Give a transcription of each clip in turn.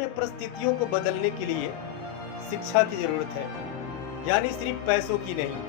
में परिस्थितियों को बदलने के लिए शिक्षा की जरूरत है, यानी सिर्फ पैसों की नहीं।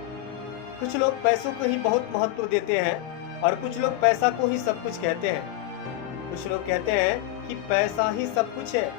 कुछ लोग पैसों को ही बहुत महत्व देते हैं और कुछ लोग पैसा को ही सब कुछ कहते हैं। कुछ लोग कहते हैं कि पैसा ही सब कुछ है,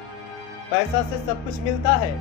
पैसा से सब कुछ मिलता है,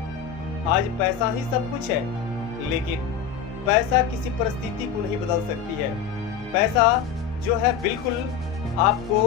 आज पैसा ही सब कुछ है। लेकिन पैसा किसी परिस्थिति को नहीं बदल सकती है। पैसा जो है बिल्कुल आपको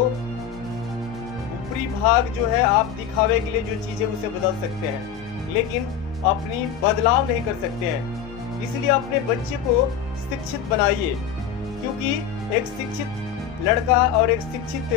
ऊपरी भाग जो है आप दिखावे के लिए जो चीजें उसे बदल सकते हैं, लेकिन अपनी बदलाव नहीं कर सकते हैं। इसलिए अपने बच्चे को शिक्षित बनाइए, क्योंकि एक शिक्षित लड़का और एक शिक्षित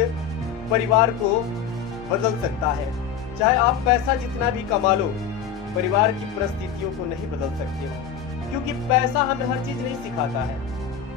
परिवार को बदल सकता है। चाहे आप पैसा जितना भी कमा लो, परिवार की परिस्थितियों को नहीं बदल सकते हो, क्योंकि पैसा हमें हर चीज नहीं सिखाता है।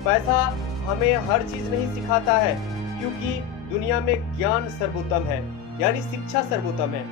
पैसा हमें हर चीज नहीं सिखाता है, क्योंकि दुनिया में ज्ञान सर्वोत्तम है, यानी शिक्षा सर्वोत्तम है।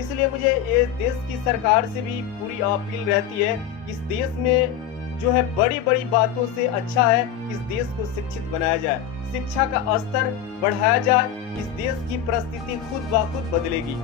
इसलिए मुझे ये देश की सरकार से भी पूरी अपील रहती है, इस देश में जो है बड़ी बड़ी बातों से अच्छा है इस देश को शिक्षित बनाया जाए, शिक्षा का स्तर बढ़ाया जाए। इस देश की परिस्थिति खुद ब खुद बदलेगी।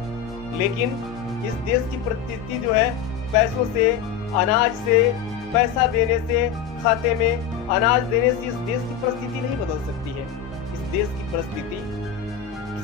लेकिन इस देश की परिस्थिति जो है पैसों से, अनाज से, पैसा देने से, खाते में अनाज देने से इस देश की परिस्थिति नहीं बदल सकती है। इस देश की परिस्थिति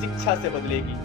शिक्षा से बदलेगी,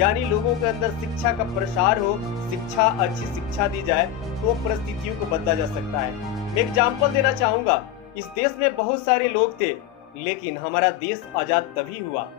यानी लोगों के अंदर शिक्षा का प्रसार हो, शिक्षा अच्छी शिक्षा दी जाए तो परिस्थितियों को बदला जा सकता है। मैं एग्जाम्पल देना चाहूंगा, इस देश में बहुत सारे लोग थे, लेकिन हमारा देश आजाद तभी हुआ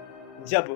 जब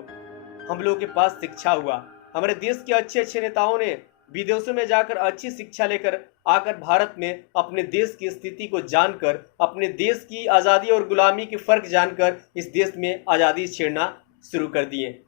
हम लोगों के पास शिक्षा हुआ। हमारे देश के अच्छे अच्छे नेताओं ने विदेशों में जाकर अच्छी शिक्षा लेकर आकर भारत में अपने देश की स्थिति को जानकर, अपने देश की आज़ादी और गुलामी के फर्क जानकर इस देश में आज़ादी छेड़ना शुरू कर दिए।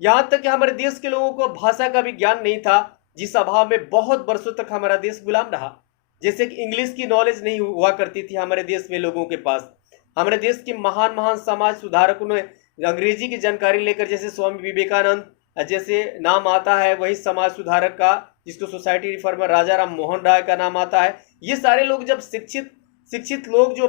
यहाँ तक कि हमारे देश के लोगों को भाषा का भी ज्ञान नहीं था, जिस अभाव में बहुत वर्षों तक हमारा देश गुलाम रहा। जैसे कि इंग्लिश की नॉलेज नहीं हुआ करती थी हमारे देश में लोगों के पास। हमारे देश के महान महान समाज सुधारकों ने अंग्रेजी की जानकारी लेकर, जैसे स्वामी विवेकानंद जैसे नाम आता है, वही समाज सुधारक का जिसको सोसाइटी रिफॉर्मर राजा राम मोहन राय का नाम आता है। ये सारे लोग जब शिक्षित लोग जो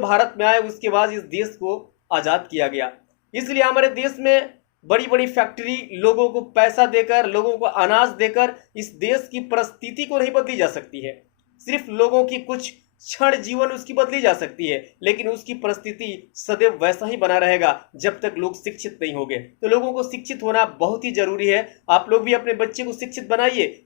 भारत में आए, उसके बाद इस देश को आजाद किया गया। इसलिए हमारे देश में बड़ी बड़ी फैक्ट्री, लोगों को पैसा देकर, लोगों को अनाज देकर इस देश की परिस्थिति को नहीं बदली जा सकती है। सिर्फ लोगों की कुछ क्षण जीवन उसकी बदली जा सकती है, लेकिन उसकी परिस्थिति सदैव वैसा ही बना रहेगा जब तक लोग शिक्षित नहीं होंगे। तो लोगों को शिक्षित होना बहुत ही जरूरी है। आप लोग भी अपने बच्चे को शिक्षित बनाइए।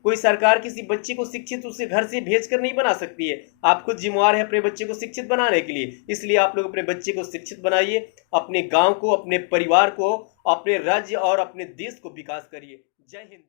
कोई सरकार किसी बच्चे को शिक्षित उसे घर से भेजकर नहीं बना सकती है। आप खुद जिम्मेवार है अपने बच्चे को शिक्षित बनाने के लिए। इसलिए आप लोग अपने बच्चे को शिक्षित बनाइए, अपने गाँव को, अपने परिवार को, अपने राज्य और अपने देश को विकास करिए। जय हिंद।